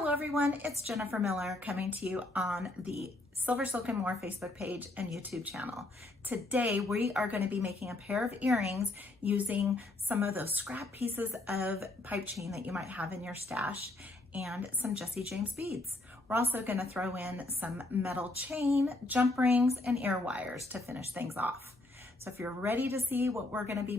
Hello everyone, it's Jenifer Miller coming to you on the SilverSilk and More Facebook page and YouTube channel. Today we are going to be making a pair of earrings using some of those scrap pieces of pipe chain that you might have in your stash and some Jesse James beads. We're also going to throw in some metal chain, jump rings, and ear wires to finish things off. So if you're ready to see what we're going to be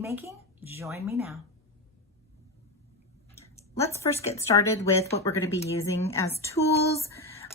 making, join me now. Let's first get started with what we're going to be using as tools.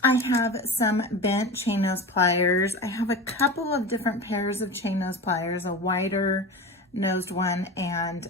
I have some bent chain nose pliers. I have a couple of different pairs of chain nose pliers, a wider nosed one and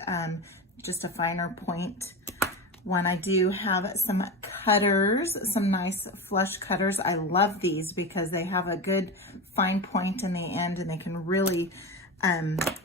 just a finer point one. I do have some cutters, some nice flush cutters. I love these because they have a good fine point in the end and they can really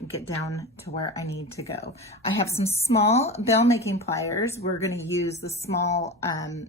get down to where I need to go. I have some small bell making pliers. We're going to use the small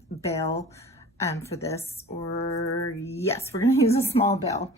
bell for this, or yes, we're going to use a small bell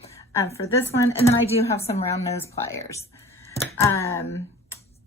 for this one. And then I do have some round nose pliers.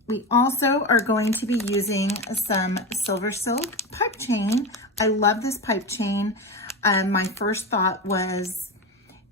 We also are going to be using some SilverSilk Pipe Chain. I love this pipe chain. My first thought was,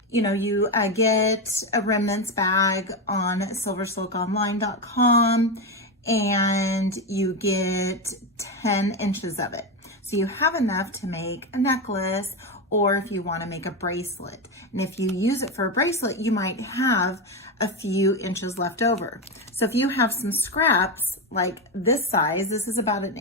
you know, you get a remnants bag on silversilkonline.com and you get 10 inches of it. So you have enough to make a necklace, or if you want to make a bracelet. And if you use it for a bracelet, you might have a few inches left over. So if you have some scraps like this size, this is about 1.5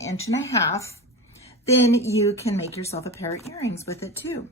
inches, then you can make yourself a pair of earrings with it too.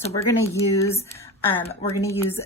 So we're going to use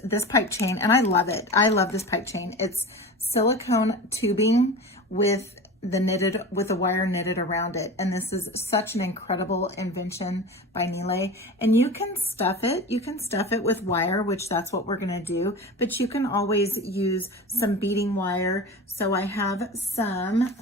this pipe chain, and I love it. I love this pipe chain. It's silicone tubing with the wire knitted around it. And this is such an incredible invention by Nile. And you can stuff it. You can stuff it with wire, which that's what we're going to do. But you can always use some beading wire. So I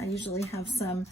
usually have some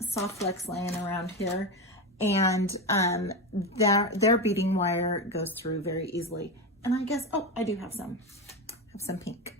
soft flex laying around here. And their beading wire goes through very easily. And I guess, oh, I do have some pink.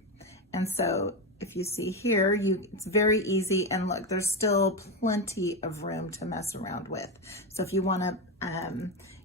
And so if you see here, it's very easy. And look, there's still plenty of room to mess around with. So if you want to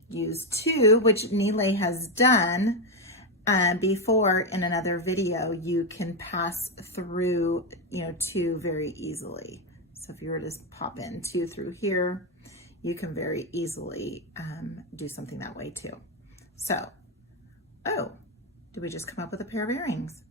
use two, which Nile has done before in another video, you can pass through, two very easily. So if you were to pop in two through here, you can very easily do something that way too. So, oh, did we just come up with a pair of earrings?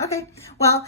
Okay, well,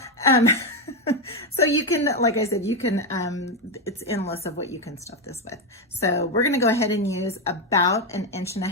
so you can, like I said, you can, it's endless of what you can stuff this with. So we're gonna go ahead and use about 1.5 inches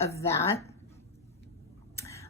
of that.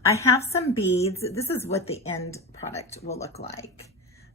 I have some beads. This is what the end product will look like.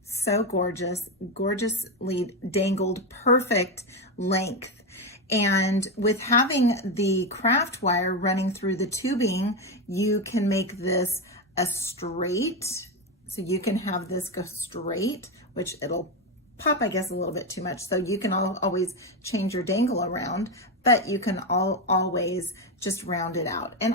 So gorgeous, gorgeously dangled, perfect length. And with having the craft wire running through the tubing, you can make this a straight. So you can have this go straight, which it'll pop, I guess, a little bit too much. So you can always change your dangle around, but you can always just round it out. And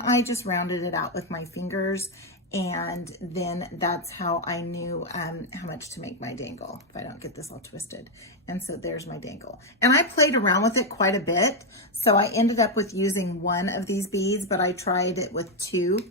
I just rounded it out with my fingers. And then that's how I knew how much to make my dangle, if I don't get this all twisted. And so there's my dangle. And I played around with it quite a bit. So I ended up with using one of these beads, but I tried it with two.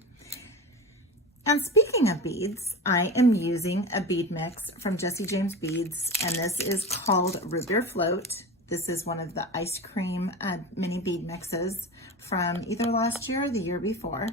And speaking of beads, I am using a bead mix from Jesse James Beads, and this is called Root Beer Float. This is one of the ice cream mini bead mixes from either last year or the year before.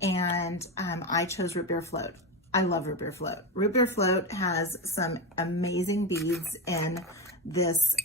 And I chose Root Beer Float. I love Root Beer Float. Root Beer Float has some amazing beads in this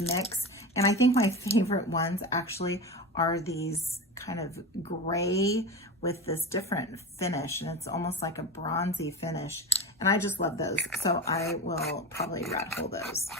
mix. And I think my favorite ones actually are these kind of gray with this different finish. And it's almost like a bronzy finish. And I just love those. So I will probably rat hole those.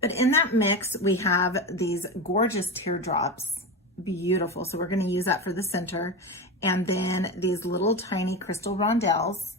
But in that mix, we have these gorgeous teardrops. Beautiful. So we're going to use that for the center. And then these little tiny crystal rondelles.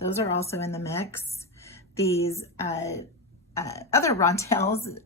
Those are also in the mix. These other rondelles,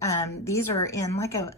these are in like a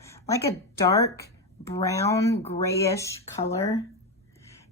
dark brown grayish color.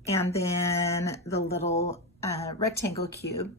And then the little rectangle tube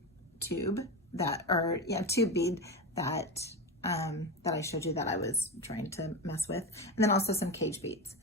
bead that that I showed you that I was trying to mess with. And then also some cage beads.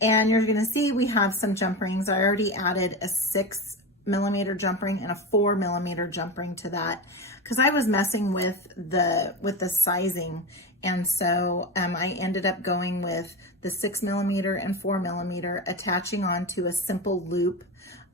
And you're gonna see we have some jump rings. I already added a 6mm jump ring and a 4mm jump ring to that because I was messing with the sizing. And so I ended up going with the 6mm and 4mm, attaching onto a simple loop.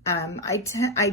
I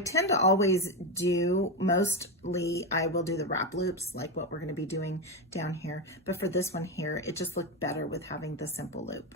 tend to always do, mostly I will do the wrap loops like what we're going to be doing down here. But for this one here, it just looked better with having the simple loop.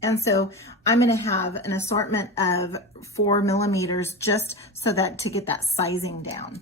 And so I'm going to have an assortment of 4mm just so that to get that sizing down.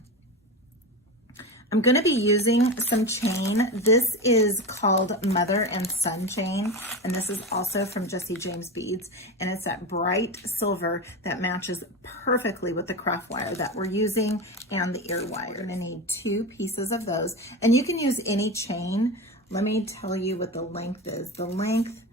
I'm going to be using some chain. This is called Mother and Son chain, and this is also from Jesse James Beads, and it's that bright silver that matches perfectly with the craft wire that we're using and the ear wire. You're going to need 2 pieces of those, and you can use any chain. Let me tell you what the length is. The length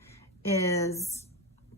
is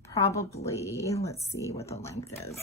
probably, let's see what the length is.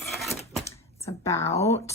It's about,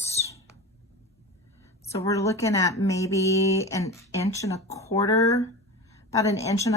so we're looking at maybe 1.25 inches, about 1.25 inches.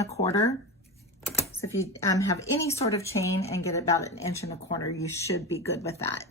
So if you have any sort of chain and get about 1.25 inches, you should be good with that.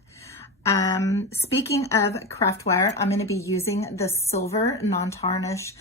Speaking of craft wire, I'm going to be using the silver non-tarnish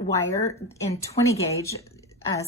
wire in 20 gauge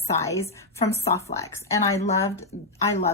size from Softlex, and I love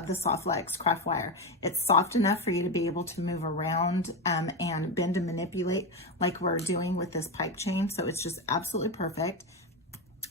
the Softlex craft wire. It's soft enough for you to be able to move around and bend and manipulate like we're doing with this pipe chain, so it's just absolutely perfect.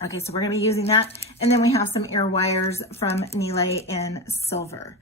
Okay, so we're going to be using that, and then we have some ear wires from Nile in silver.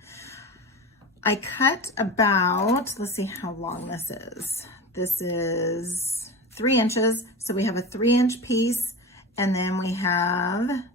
I cut about, let's see how long this is. This is 3 inches, so we have a 3-inch piece, and then we have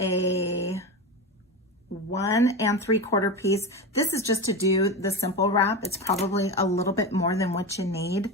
a 1 3/4 piece. This is just to do the simple wrap. It's probably a little bit more than what you need.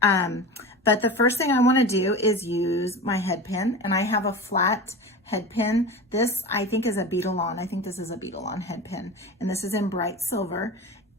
But the first thing I want to do is use my head pin, and I have a flat head pin. This I think is a beadle-on. I think this is a beadle-on head pin, and this is in bright silver.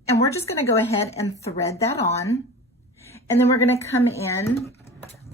And we're just going to go ahead and thread that on, and then we're going to come in.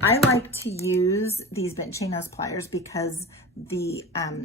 I like to use these bent chain nose pliers because the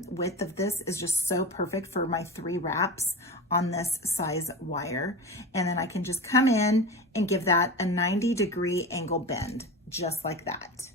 width of this is just so perfect for my 3 wraps on this size wire. And then I can just come in and give that a 90-degree angle bend, just like that.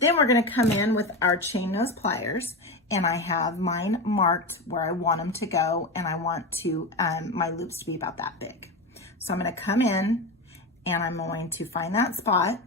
Then we're going to come in with our chain nose pliers, and I have mine marked where I want them to go, and I want to my loops to be about that big. So I'm going to come in, and I'm going to find that spot,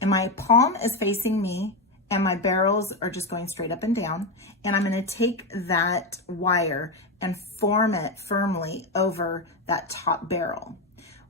and my palm is facing me, and my barrels are just going straight up and down, and I'm going to take that wire and form it firmly over that top barrel.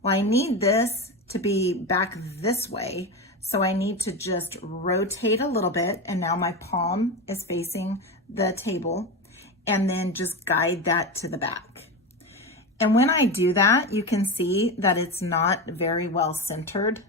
Well, I need this to be back this way, so I need to just rotate a little bit, and now my palm is facing the table, and then just guide that to the back. And when I do that, you can see that it's not very well centered.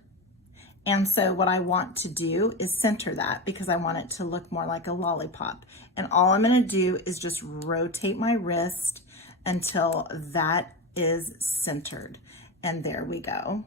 And so what I want to do is center that because I want it to look more like a lollipop. And all I'm going to do is just rotate my wrist until that is centered. And there we go.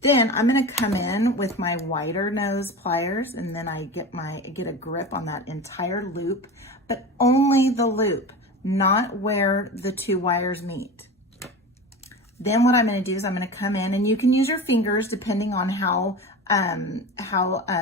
Then I'm going to come in with my wider nose pliers, and then I get a grip on that entire loop, but only the loop, not where the 2 wires meet. Then what I'm going to do is I'm going to come in, and you can use your fingers depending on how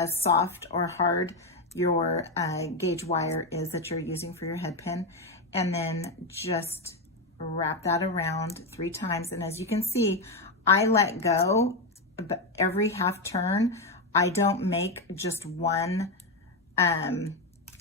soft or hard your gauge wire is that you're using for your head pin, and then just wrap that around 3 times. And as you can see, I let go every half turn. I don't make just one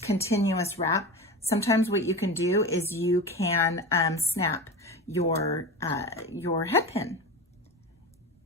continuous wrap. Sometimes what you can do is you can snap your head pin,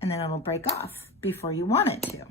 and then it'll break off before you want it to.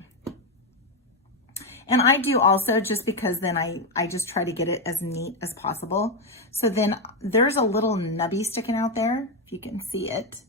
And I do also, just because then I just try to get it as neat as possible. So then there's a little nubby sticking out there, if you can see it.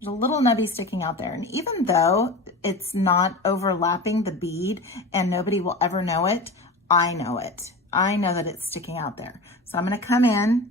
There's a little nubby sticking out there, and even though it's not overlapping the bead and nobody will ever know it, I know it. I know that it's sticking out there. So I'm going to come in,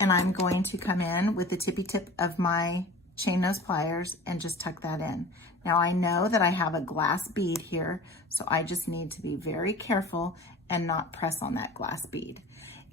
and I'm going to come in with the tippy tip of my chain nose pliers and just tuck that in. Now I know that I have a glass bead here, so I just need to be very careful and not press on that glass bead.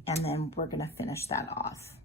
And then we're gonna finish that off.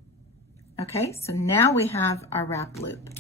Okay, so now we have our wrap loop.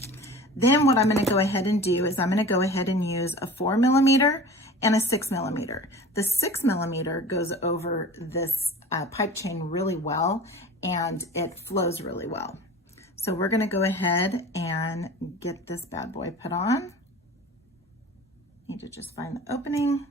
Then what I'm gonna go ahead and do is I'm gonna go ahead and use a 4mm and a 6mm. The 6mm goes over this pipe chain really well, and it flows really well. So we're gonna go ahead and get this bad boy put on. Need to just find the opening.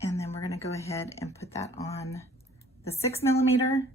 And then we're gonna go ahead and put that on the 6mm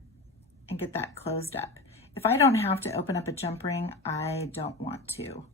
and get that closed up. If I don't have to open up a jump ring, I don't want to.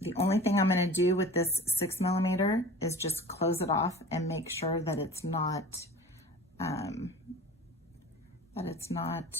The only thing I'm gonna do with this 6mm is just close it off and make sure that it's not,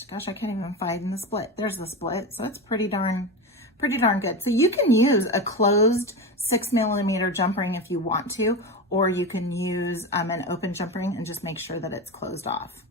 gosh, I can't even find the split. There's the split, so it's pretty darn good. So you can use a closed 6mm jump ring if you want to, or you can use an open jump ring and just make sure that it's closed off.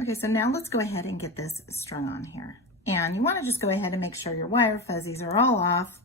Okay, so now let's go ahead and get this strung on here. And you wanna just go ahead and make sure your wire fuzzies are all off,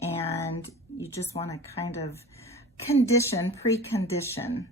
and you just wanna kind of precondition.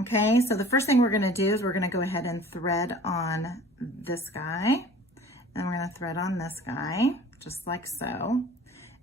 Okay, so the first thing we're gonna do is we're gonna go ahead and thread on this guy, and we're gonna thread on this guy, just like so.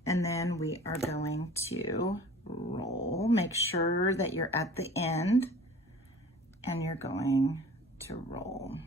And then we are going to roll, make sure that you're at the end, and you're going to roll.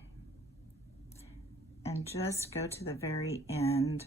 And just go to the very end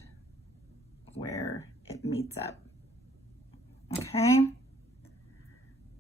where it meets up. Okay,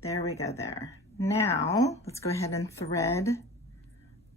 there we go there. Now, let's go ahead and thread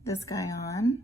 this guy on.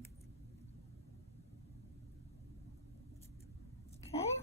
Okay,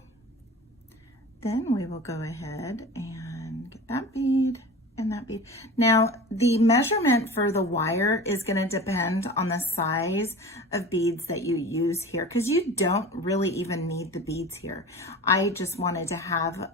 then we will go ahead and get that bead and that bead. Now, the measurement for the wire is gonna depend on the size of beads that you use here, because you don't really even need the beads here. I just wanted to have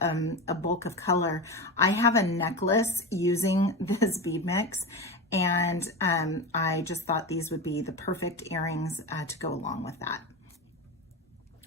a bulk of color. I have a necklace using this bead mix, and I just thought these would be the perfect earrings to go along with that.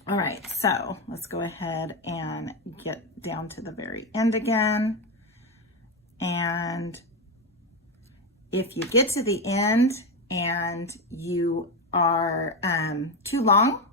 All right, so let's go ahead and get down to the very end again. And if you get to the end and you are too long,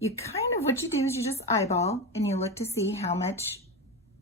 you kind of, what you do is you just eyeball and you look to see how much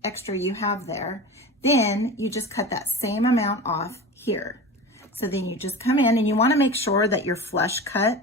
extra you have there. Then you just cut that same amount off here. So then you just come in and you want to make sure that your flush cut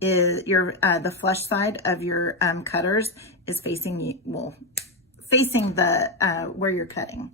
is the flush side of your cutters is facing you, well, facing the where you're cutting.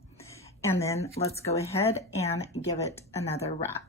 And then let's go ahead and give it another wrap.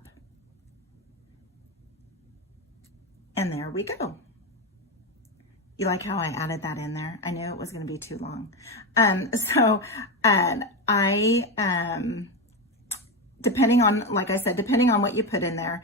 And there we go. You like how I added that in there? I knew it was going to be too long. Depending on, like I said, depending on what you put in there,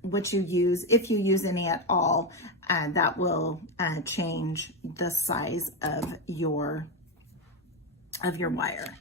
what you use, if you use any at all, that will change the size of your wire.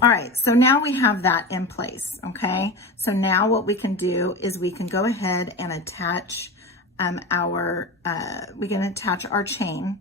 All right, so now we have that in place, okay? So now what we can do is we can go ahead and attach we can attach our chain,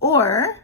or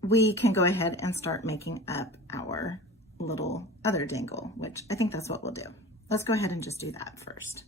we can go ahead and start making up our little other dangle, which I think that's what we'll do. Let's go ahead and just do that first.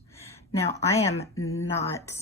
Now, I'm not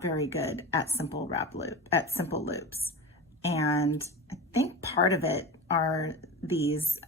very good at simple loops. And I think part of it are these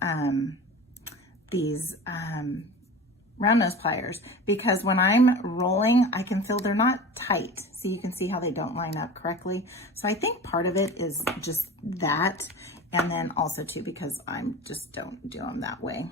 round nose pliers, because when I'm rolling, I can feel they're not tight. So you can see how they don't line up correctly. So I think part of it is just that. And then also too, because I just don't do them that way.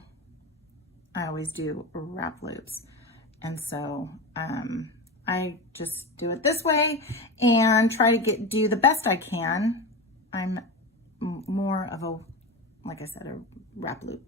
I always do wrap loops. And so I just do it this way and try to do the best I can. I'm more of a, like I said, a wrap loop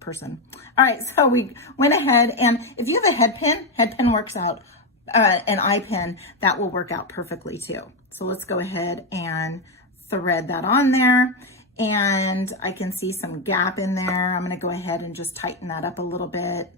person. All right, so we went ahead, and if you have a headpin works out, an eye pin, that will work out perfectly too. So let's go ahead and thread that on there. And I can see some gap in there. I'm gonna go ahead and just tighten that up a little bit.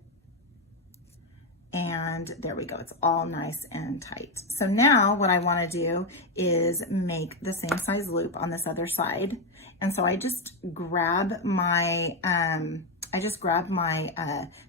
And there we go. It's all nice and tight. So now what I want to do is make the same size loop on this other side. And so I just grab my,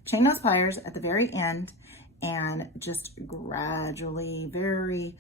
chain nose pliers at the very end and just gradually, very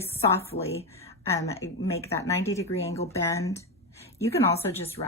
softly make that 90-degree angle bend. You can also just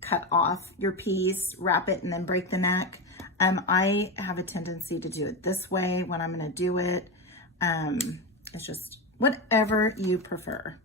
cut off your piece, wrap it, and then break the neck. I have a tendency to do it this way when I'm going to do it. It's just whatever you prefer.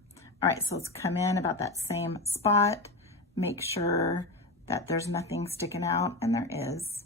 All right, so let's come in about that same spot. Make sure that there's nothing sticking out, and there is.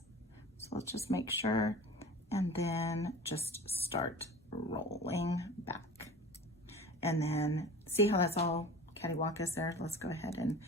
So let's just make sure, and then just start rolling back. And then see how that's all cattywampus there? Let's go ahead and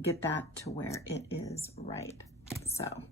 get that to where it is right. So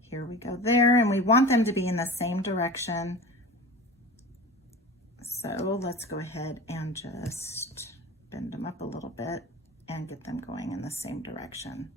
here we go there, and we want them to be in the same direction. So let's go ahead and just bend them up a little bit and get them going in the same direction.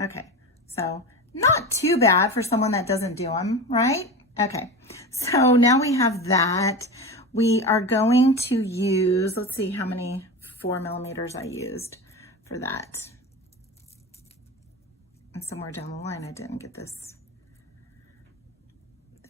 Okay, so not too bad for someone that doesn't do them, right? Okay, so now we have that. We are going to use, let's see how many 4mm I used for that. And somewhere down the line, I didn't get this.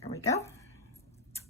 There we go.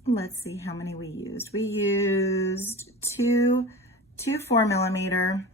Let's see how many we used. We used two 4mm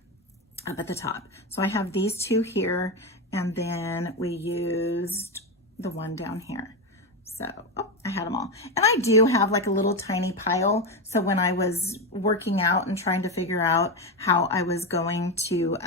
up at the top. So I have these two here, and then we used the one down here. So, oh, I had them all. And I do have like a little tiny pile. So when I was working out and trying to figure out how I was going to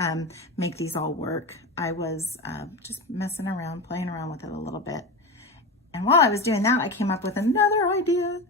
make these all work, I was just messing around, playing around with it a little bit. And while I was doing that, I came up with another idea.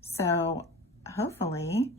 So hopefully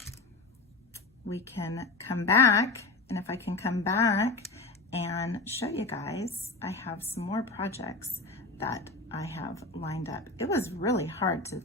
we can come back. And if I can come back and show you guys, I have some more projects that I have lined up. It was really hard to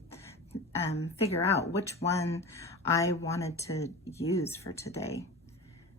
figure out which one I wanted to use for today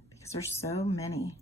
because there's so many.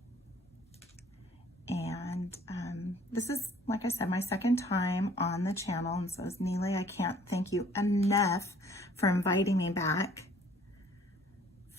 And this is, like I said, my second time on the channel, and so is Neely. I can't thank you enough for inviting me back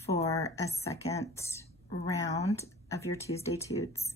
for a second round of your Tuesday Toots.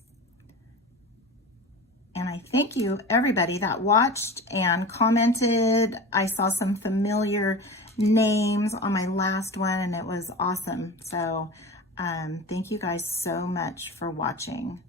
And I thank you, everybody that watched and commented. I saw some familiar names on my last one, and it was awesome. So thank you guys so much for watching.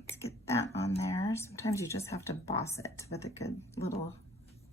Let's get that on there. Sometimes you just have to boss it with a good little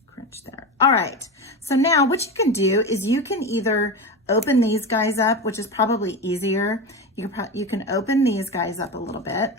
crunch there. All right, so now what you can do is you can either open these guys up, which is probably easier. You can open these guys up a little bit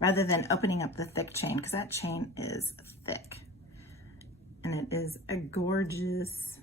rather than opening up the thick chain, because that chain is thick and it is a gorgeous.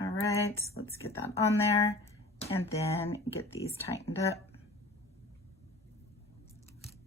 All right, let's get that on there and then get these tightened up.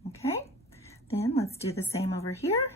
Okay, then let's do the same over here.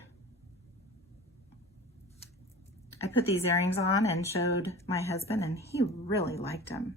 I put these earrings on and showed my husband, and he really liked them.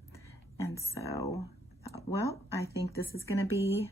And so I thought, well, I think this is gonna be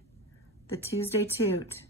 the Tuesday Toot.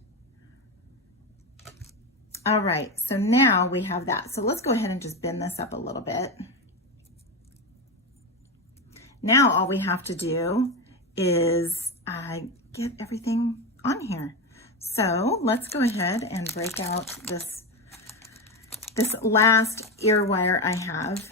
All right, so now we have that. So let's go ahead and just bend this up a little bit. Now all we have to do is get everything on here. So let's go ahead and break out this last ear wire I have.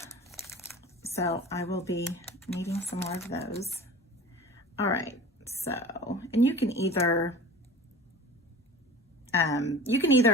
So I will be needing some more of those. All right, so, and you can either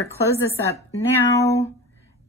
close this up now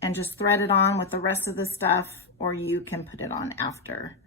and just thread it on with the rest of the stuff, or you can put it on after.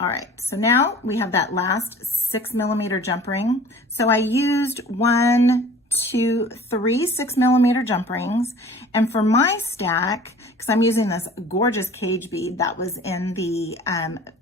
All right, so now we have that last 6mm jump ring. So I used 1, 2, 3 6mm jump rings. And for my stack, because I'm using this gorgeous cage bead that was in the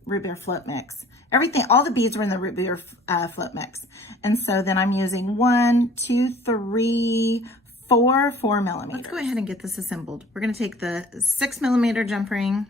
root beer float mix. Everything, all the beads were in the root beer float mix. And so then I'm using 1, 2, 3, 4 4mm. Let's go ahead and get this assembled. We're gonna take the 6mm jump ring,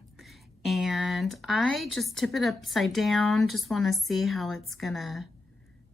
and I just tip it upside down. Just wanna see how it's gonna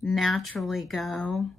naturally go.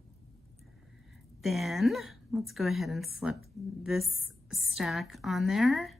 Then let's go ahead and slip this stack on there.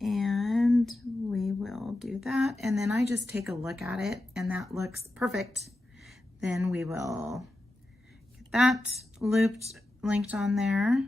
And we will do that. And then I just take a look at it and that looks perfect. Then we will get that linked on there.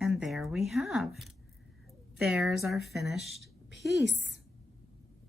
And there we have. There's our finished piece.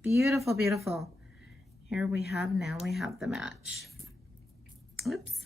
Beautiful, beautiful. Here we have, now we have the match. Oops.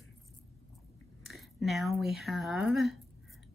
Now we have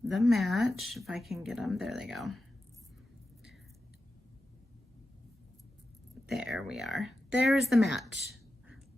the match. If I can get them, there they go. There we are. There's the match.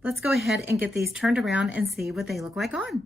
Let's go ahead and get these turned around and see what they look like on.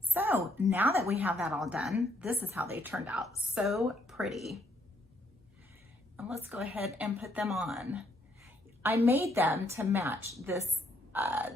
So now that we have that all done, this is how they turned out. So pretty. And let's go ahead and put them on. I made them to match this,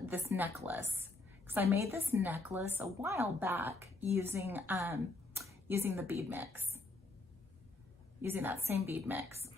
this necklace. Because I made this necklace a while back using the bead mix. Using that same bead mix.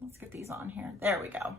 Let's get these on here. There we go.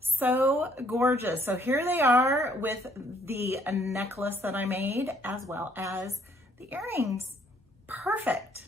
So gorgeous. So here they are with the necklace that I made as well as the earrings. Perfect.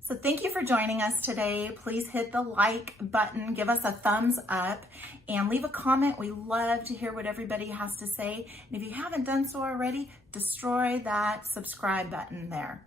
So thank you for joining us today. Please hit the like button, give us a thumbs up, and leave a comment. We love to hear what everybody has to say. And if you haven't done so already, destroy that subscribe button there.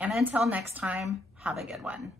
And until next time, have a good one.